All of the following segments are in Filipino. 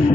Yun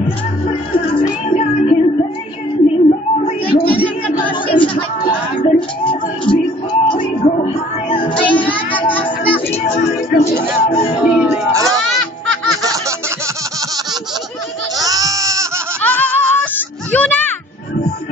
na!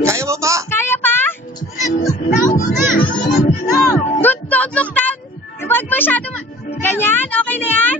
Kaya mo pa? Kaya pa? Don't look down. Huwag masyado ganyan? Okay na yan?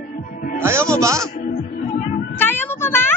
Ayaw mo ba? Kaya mo pa ba?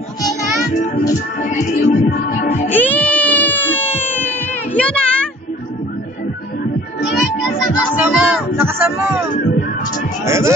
Okay lang. Yun na! Direct ka sa kasama. Lakasan mo! Ayan na!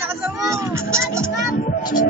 Lakasan mo!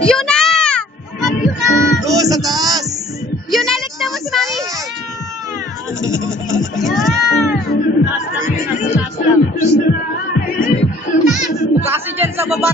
Yun na! Doon sa taas! Yun na, ligtan mo si Mami! Kasi dyan sa baba